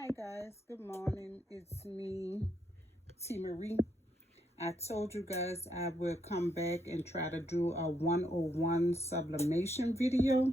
Hi guys, good morning. It's me, T. Marie. I told you guys I will come back and try to do a 101 sublimation video.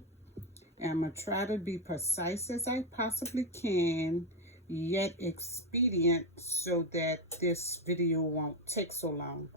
And I'm going to try to be precise as I possibly can, yet expedient so that this video won't take so long.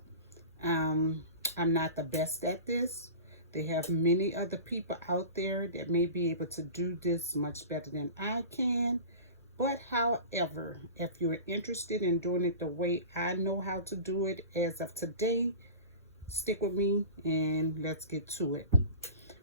I'm not the best at this. They have many other people out there that may be able to do this much better than I can. But however, if you're interested in doing it the way I know how to do it as of today, stick with me and let's get to it.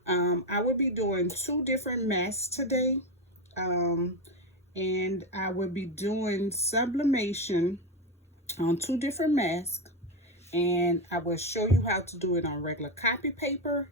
I will be doing two different masks today. And I will be doing sublimation on two different masks. And I will show you how to do it on regular copy paper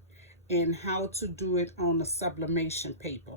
and how to do it on the sublimation paper.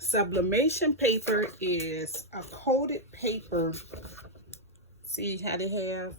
Sublimation paper is a coated paper. See how they have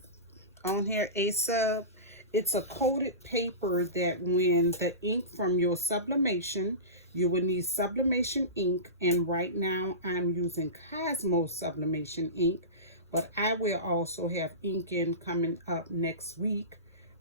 on here a sub? It's a coated paper that when the ink from your sublimation, you will need sublimation ink. And right now I'm using Cosmo sublimation ink, but I will also have ink in coming up next week.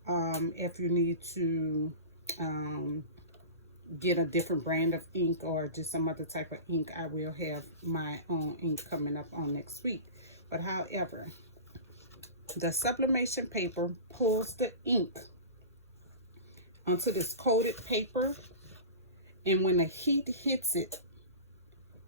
If you need to get a different brand of ink or just some other type of ink, I will have my own ink coming up on next week. But however, the sublimation paper pulls the ink onto this coated paper, and when the heat hits it,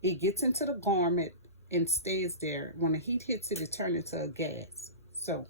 it gets into the garment and stays there. When the heat hits it, it turns into a gas. So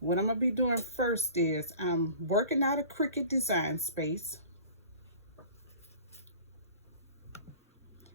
what I'm gonna be doing first is I'm working out a Cricut design space.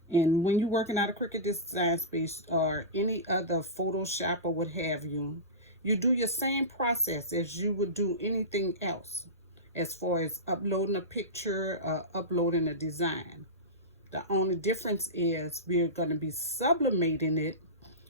And when you're working out a Cricut design space or any other Photoshop or what have you, you do your same process as you would do anything else as far as uploading a picture or uploading a design. The only difference is we're going to be sublimating it,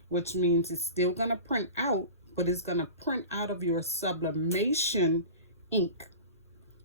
which means it's still going to print out, but it's going to print out of your sublimation ink,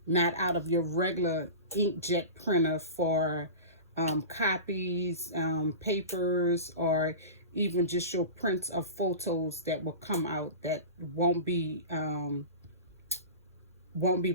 not out of your regular inkjet printer for copies, papers, or even just your prints of photos that will come out that won't be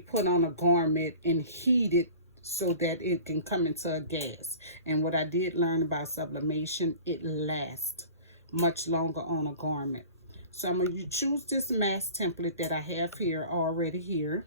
put on a garment and heated so that it can come into a gas. And what I did learn about sublimation, it lasts much longer on a garment. So I'm going to choose this mask template that I have here already here.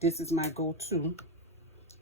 This is my go-to.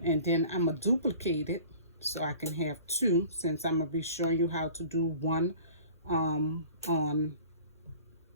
And then I'm going to duplicate it so I can have two, since I'm going to be showing you how to do one I'm going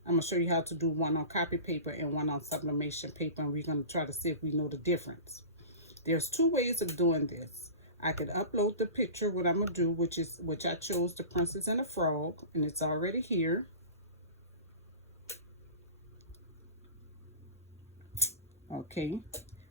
to show you how to do one on copy paper and one on sublimation paper, and we're going to try to see if we know the difference. There's two ways of doing this. I could upload the picture, what I'm going to do, which I chose the Princess and the Frog, and it's already here. Okay,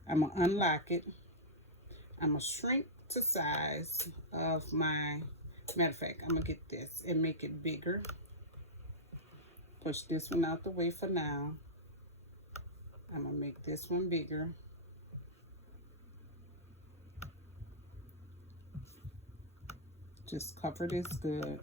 I'm going to unlock it. I'm going to shrink to size of my, matter of fact, I'm going to get this and make it bigger. Push this one out the way for now. I'm going to make this one bigger. Just cover this good.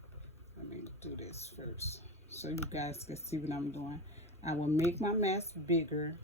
Let me do this first so you guys can see what I'm doing. I will make my mask bigger.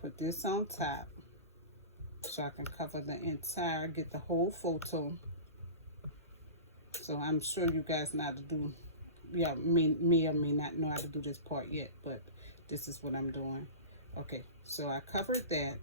Put this on top so I can cover the entire, get the whole photo. So I'm sure you guys know how to do, yeah, may or may not know how to do this part yet, but this is what I'm doing. Okay, so I covered that.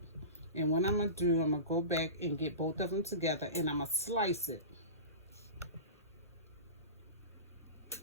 And what I'm going to do, I'm going to go back and get both of them together, and I'm going to slice it.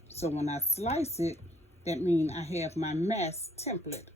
So when I slice it, that means I have my mask template.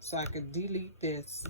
So I could delete this,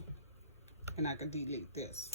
and I could delete this.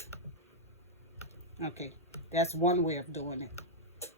Okay, that's one way of doing it.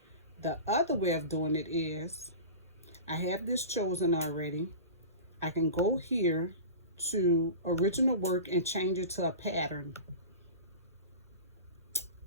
The other way of doing it is, I have this chosen already. I can go here to original work and change it to a pattern.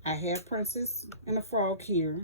I have Princess and the Frog here,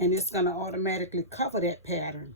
and it's going to automatically cover that pattern.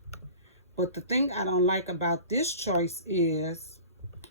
But the thing I don't like about this choice is,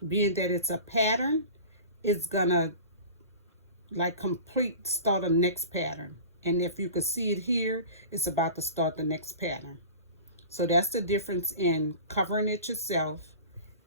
being that it's a pattern, it's gonna like complete start a next pattern. And if you could see it here, it's about to start the next pattern. So that's the difference in covering it yourself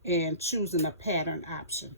and choosing a pattern option.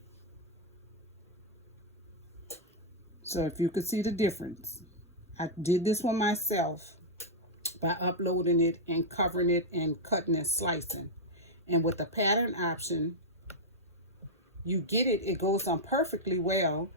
So if you could see the difference, I did this one myself by uploading it and covering it and cutting and slicing. And with the pattern option, you get it, it goes on perfectly well,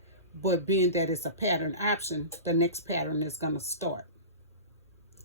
but being that it's a pattern option, the next pattern is going to start.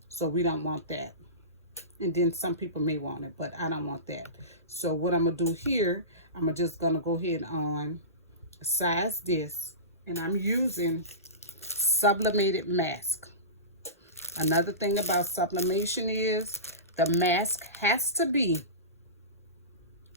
So we don't want that. And then some people may want it, but I don't want that. So what I'm going to do here, I'm just going to go ahead on size this, and I'm using sublimated mask. Another thing about sublimation is the mask has to be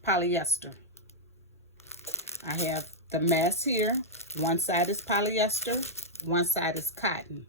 polyester. I have the mask here. One side is polyester, one side is cotton.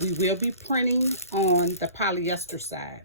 We will be printing on the polyester side.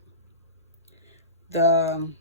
The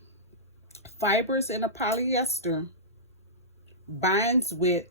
fibers in the polyester binds with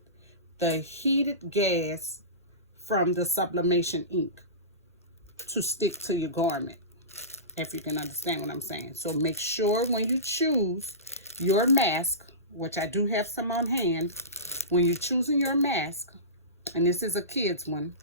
the heated gas from the sublimation ink to stick to your garment, if you can understand what I'm saying. So make sure when you choose your mask, which I do have some on hand, when you're choosing your mask, and this is a kid's one,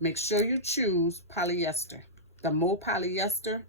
make sure you choose polyester. The more polyester,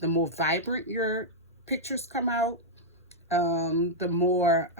the more vibrant your pictures come out, the more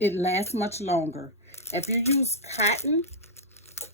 it lasts much longer. If you use cotton,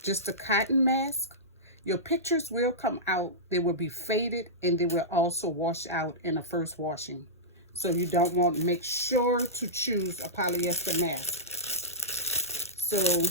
just a cotton mask, your pictures will come out. They will be faded, and they will also wash out in the first washing. So you don't want to make sure to choose a polyester mask. So,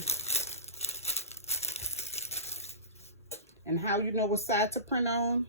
and how you know what side to print on?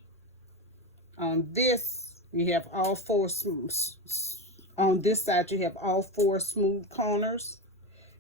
On this, you have all four smooth. On this side, you have all four smooth corners.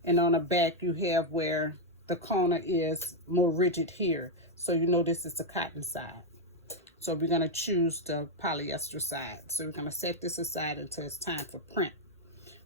And on the back, you have where the corner is more rigid here. So you know this is the cotton side. So we're going to choose the polyester side. So we're going to set this aside until it's time for print.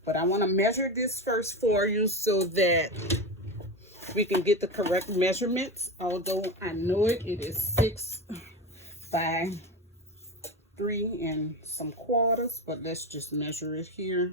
But I want to measure this first for you so that we can get the correct measurements. Although I know it is 6 by 3 and some quarters. But let's just measure it here.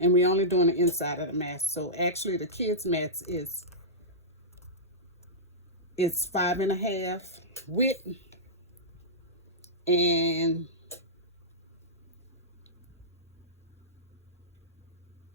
And we're only doing the inside of the mask. So actually the kids' mask is 5.5 width and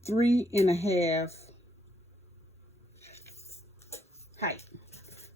3.5 height.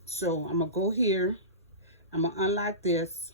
So I'm gonna go here, I'm gonna unlock this,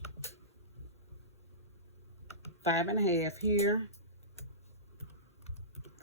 5.5 here,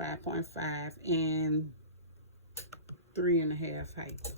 5.5 and 3.5 height.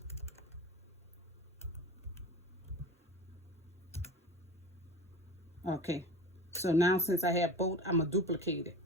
Okay, so now since I have both, I'm gonna duplicate it.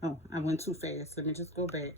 Oh, I went too fast. Let me just go back.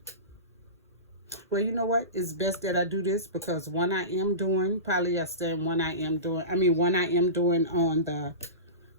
Well, you know what? It's best that I do this because one I am doing polyester and one I am doing on the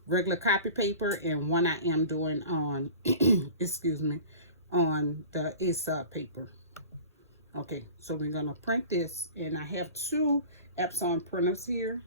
regular copy paper and one I am doing on, excuse me, on the A-sub paper. Okay, so we're gonna print this, and I have 2 Epson printers here,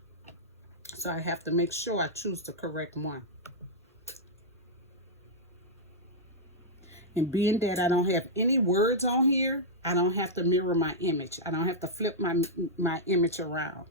so I have to make sure I choose the correct one. And being that I don't have any words on here, I don't have to mirror my image. I don't have to flip my image around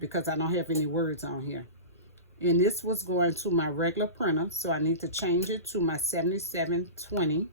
because I don't have any words on here. And this was going to my regular printer, so I need to change it to my 7720.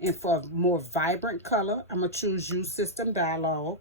And for a more vibrant color, I'm going to choose Use System Dialog.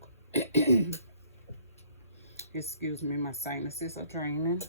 Excuse me, my sinuses are draining.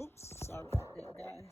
Oops, sorry about that, guys.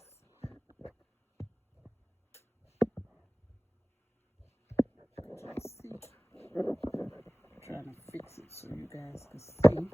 Trying to fix it so you guys can see.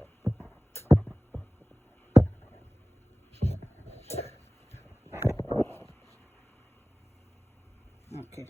Okay,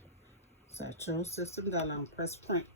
so I chose System Dialog, press print.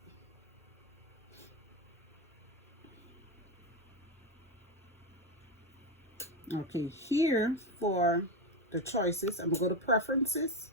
Okay, here for the choices, I'm gonna go to preferences.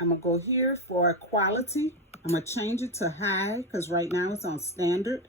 I'm gonna go here for quality. I'm gonna change it to high because right now it's on standard.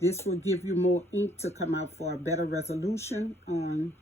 This will give you more ink to come out for a better resolution on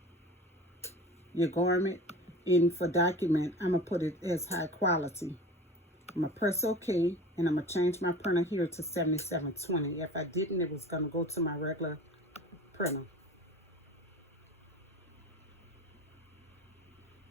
your garment. And for document, I'm gonna put it as high quality. I'm gonna press OK, and I'm gonna change my printer here to 7720. If I didn't, it was gonna go to my regular printer.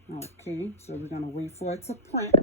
Okay, so we're gonna wait for it to print.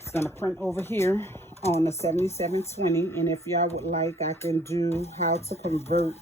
It's gonna print over here on the 7720, and if y'all would like, I can do how to convert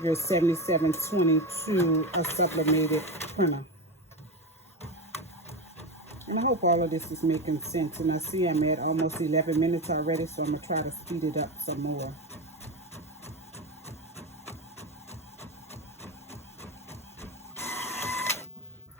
your 7720 to a sublimated printer. And I hope all of this is making sense. And I see I'm at almost 11 minutes already, so I'm gonna try to speed it up some more.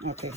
Okay,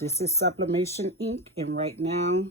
this is Sublimation ink, and right now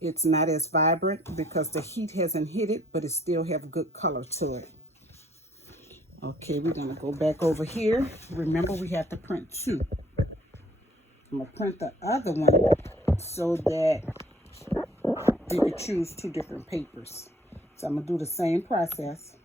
it's not as vibrant because the heat hasn't hit it, but it still have good color to it. Okay, we're gonna go back over here. Remember, we have to print two. I'm gonna print the other one so that you can choose two different papers. So I'm gonna do the same process.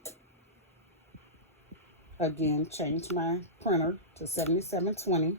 Again, change my printer to 7720.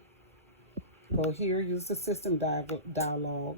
Go here, use the system dialog.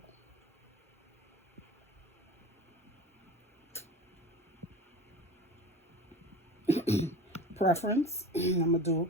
Preference, I'm gonna do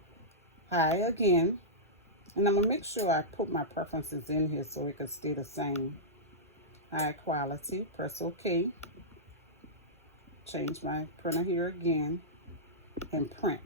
high again. And I'm gonna make sure I put my preferences in here so it can stay the same. High quality, press OK. Change my printer here again and print.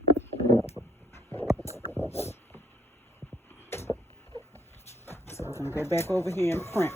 So we're gonna go back over here and print.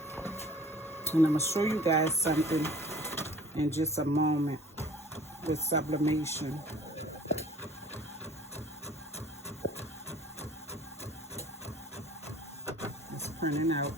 And I'm gonna show you guys something in just a moment with sublimation. It's printing out.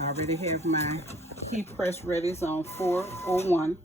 I already have my heat press ready. It's on 401.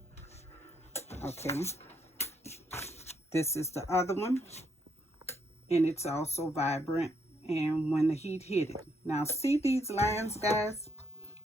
Okay. This is the other one. And it's also vibrant. And when the heat hit it. Now see these lines, guys?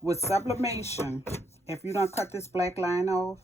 With sublimation, if you don't cut this black line off,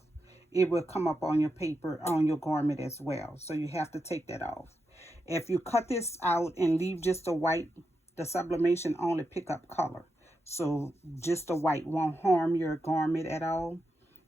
it will come up on your paper, on your garment as well. So you have to take that off. If you cut this out and leave just the white, the sublimation only pick up color. So just the white won't harm your garment at all.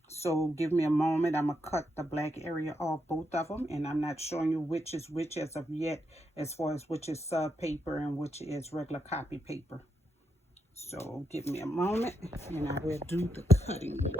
So give me a moment. I'm going to cut the black area off both of them. And I'm not showing you which is which as of yet, as far as which is sub paper and which is regular copy paper. So give me a moment and I will do the cutting.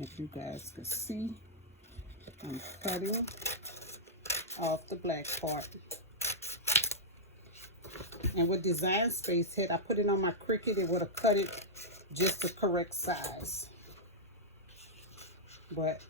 If you guys can see, I'm cutting off the black part. And with Design Space Head, I put it on my Cricut. It would have cut it just the correct size. But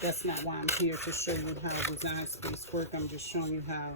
that's not why I'm here, to show you how Design Space works. I'm just showing you how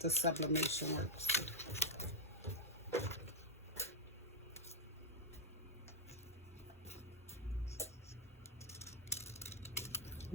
the sublimation works.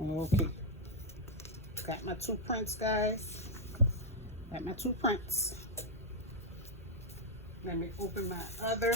Okay. Got my two prints, guys. Got my two prints. Let me open my other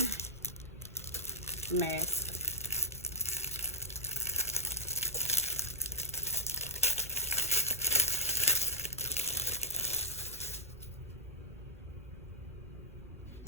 mask.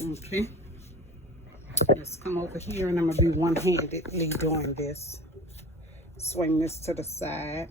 Okay, let's come over here and I'm going to be one-handedly doing this. Swing this to the side.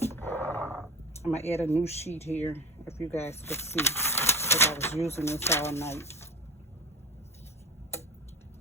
I'm going to add a new sheet here, if you guys could see, because I was using this all night.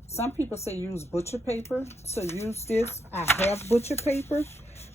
Some people say use butcher paper to use this. I have butcher paper,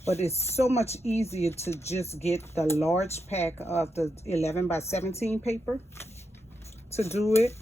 but it's so much easier to just get the large pack of the 11 by 17 paper to do it.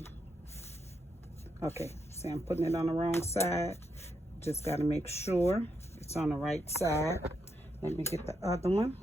Okay, see, I'm putting it on the wrong side. Just got to make sure it's on the right side. Let me get the other one.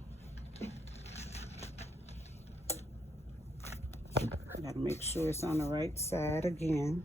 Got to make sure it's on the right side again.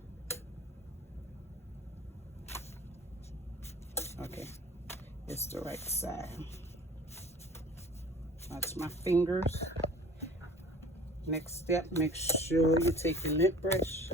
the right side. Watch my fingers. Next step, make sure you take your lint brush.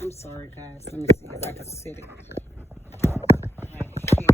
I'm sorry guys, let me see if I can set it right here.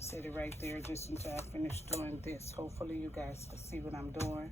Set it right there just until I finish doing this. Hopefully you guys can see what I'm doing.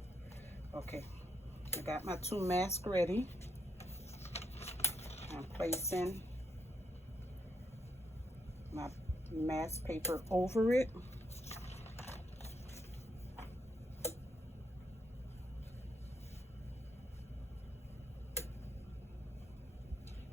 Okay, I got my 2 masks ready. I'm placing my mask paper over it.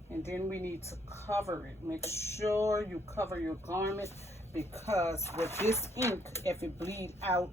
And then we need to cover it. Make sure you cover your garment, because with this ink, if it bleed out,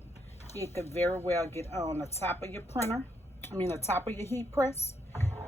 it could very well get on the top of your printer. I mean the top of your heat press,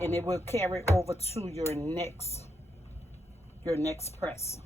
and it will carry over to your next press.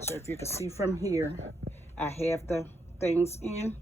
So if you can see from here, I have the things in.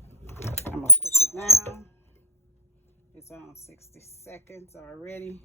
I'm gonna push it down. It's on 60 seconds already,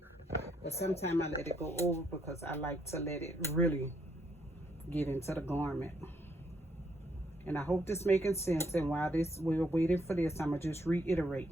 but sometimes I let it go over because I like to let it really get into the garment. And I hope this making sense. And while we're waiting for this, I'm gonna just reiterate.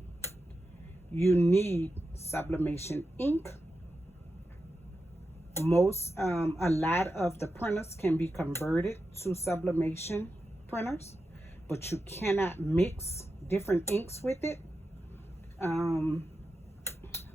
You need sublimation ink. A lot of the printers can be converted to sublimation printers, but you cannot mix different inks with it.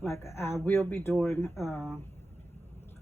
Like I will be doing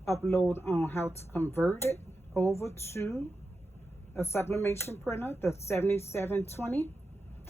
upload on how to convert it over to a sublimation printer, the 7720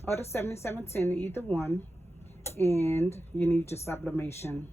or the 7710, either one. And you need your sublimation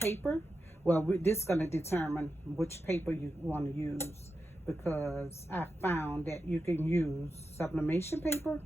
paper. Well, this is going to determine which paper you want to use, because I found that you can use sublimation paper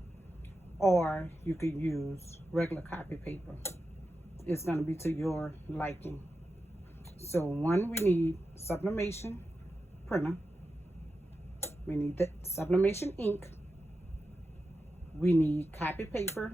or you can use regular copy paper. It's going to be to your liking. So one, we need sublimation printer. We need the sublimation ink. We need copy paper,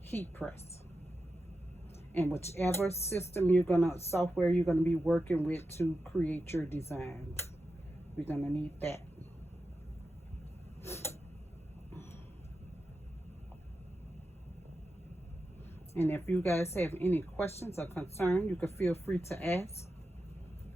heat press. And whichever system software you're gonna be working with to create your designs, we're gonna need that. And if you guys have any questions or concern, you can feel free to ask.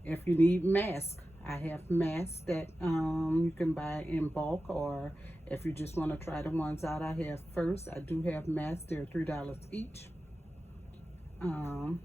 If you need masks, I have masks that you can buy in bulk, or if you just want to try the ones out I have first, I do have masks. They're $3 each.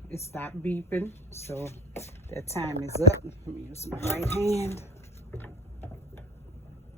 It stopped beeping, so that time is up. Let me use my right hand.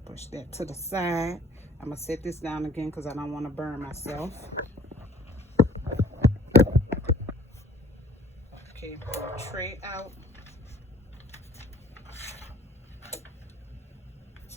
Push that to the side. I'm gonna set this down again because I don't want to burn myself. Okay, pull a tray out.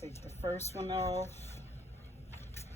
Take the first one off.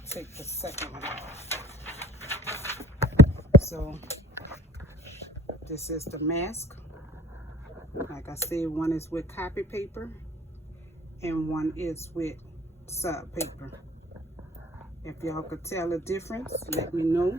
Take the second one off. So this is the mask. Like I said, one is with copy paper and one is with sub paper. If y'all could tell the difference, let me know.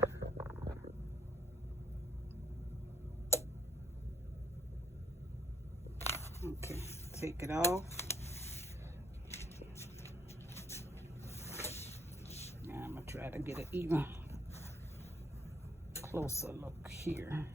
Okay, take it off. Now I'm gonna try to get an even closer look here.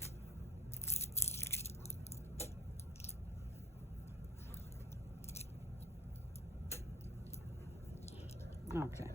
Okay.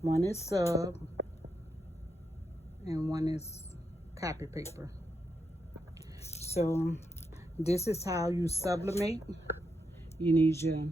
One is sub and one is copy paper. So this is how you sublimate. You need your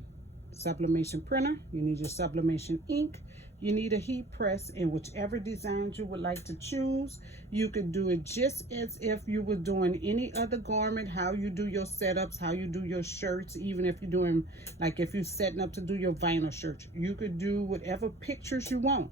sublimation printer, you need your sublimation ink, you need a heat press, and whichever designs you would like to choose, you can do it just as if you were doing any other garment, how you do your setups, how you do your shirts. Even if you're doing, like if you're setting up to do your vinyl shirts, you could do whatever pictures you want.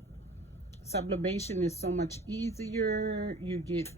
Sublimation is so much easier. You get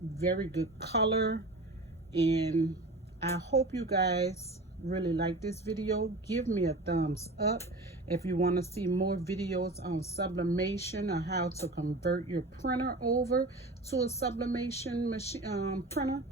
very good color, and I hope you guys really like this video, give me a thumbs up. If you want to see more videos on sublimation or how to convert your printer over to a sublimation machine printer,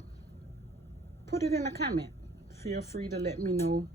put it in a comment. Feel free to let me know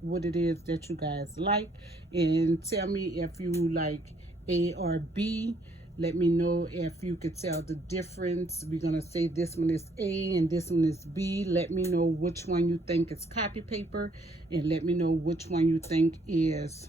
what it is that you guys like, and tell me if you like A or B. Let me know if you could tell the difference. We're gonna say this one is A and this one is B. Let me know which one you think is copy paper, and let me know which one you think is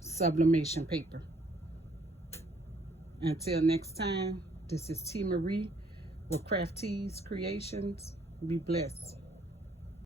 sublimation paper. Until next time, this is T. Marie with Craft Tees Creations. Be blessed.